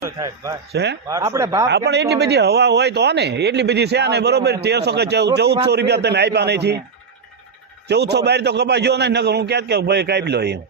આપણે એટલી બધી હવા હોય તો ને એટલી બધી છે ને બરોબર 1300 કે 1400 રૂપિયા તમે આપ્યા નથી 1400 બાર તો કપાઈ જો ને નકર હું ક્યાં કે ભાઈ કાપી લો એમ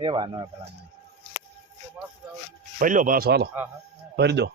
એવા ન પેલા ભરી લો પાછો હાલો ભરી દો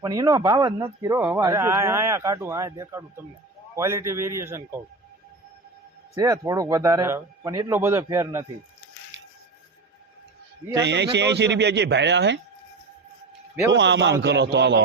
પણ એનો ભાવ જ નથી કર્યો હવા કાઢું આ દેખાડું તમને ક્વોલિટી વેરિએશન કહું છે થોડુંક વધારે પણ એટલો બધો ફેર નથી 80 રૂપિયા જે ભાડ્યા હે હું આમ કરો તો હાલો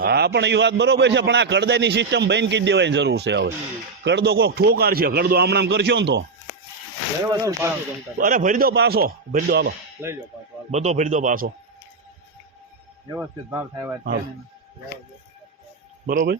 હા પણ એ વાત બરોબર છે પણ આ કડદાની સિસ્ટમ બંધ કરી દેવાની જરૂર છે હવે કડદો કોક ઠોકાર છે કડદો આમ કરશો ને તો અરે ભરી દો પાછો ભરી દો હાલો બધો ભરી દો પાછો વ્યવસ્થિત ભાવ થાય બરોબર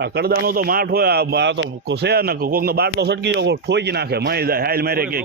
આ કડદાનો તો માઠ હોય આ તો છે ને કોક નો બાટલો સટકી જો ઠોકી નાખે મય જાય હાલ મારે કે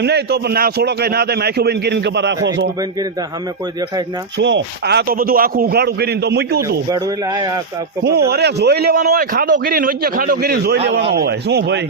નહીં તો પણ ના છોડો કઈ ના તમે આખું બંધ કરીને કપા રાખો છો બંધ કરીને સામે કોઈ દેખાય જ ના શું આ તો બધું આખું ઉઘાડું કરીને તો મૂક્યું તું ઉઘાડું એટલે હું અરે જોઈ લેવાનો હોય ખાડો કરીને વચ્ચે ખાડો કરીને જોઈ લેવાનો હોય શું ભાઈ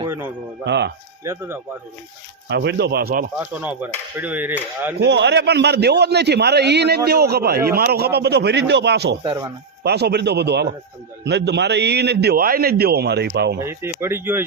કોઈ નો જોવે હા લેતો જાવ પાછો હા ભરી દો પાછો હાલો પાછો ન ભરાય પડ્યો રે હું અરે પણ મારે દેવો જ નથી મારે ઈ નથી દેવો કપા ઈ મારો કપા બધો ભરી જ દો પાછો પાછો ભરી દો બધો હાલો નથી મારે ઈ નથી દેવો આ નથી દેવો મારે ઈ ભાવમાં પડી ગયો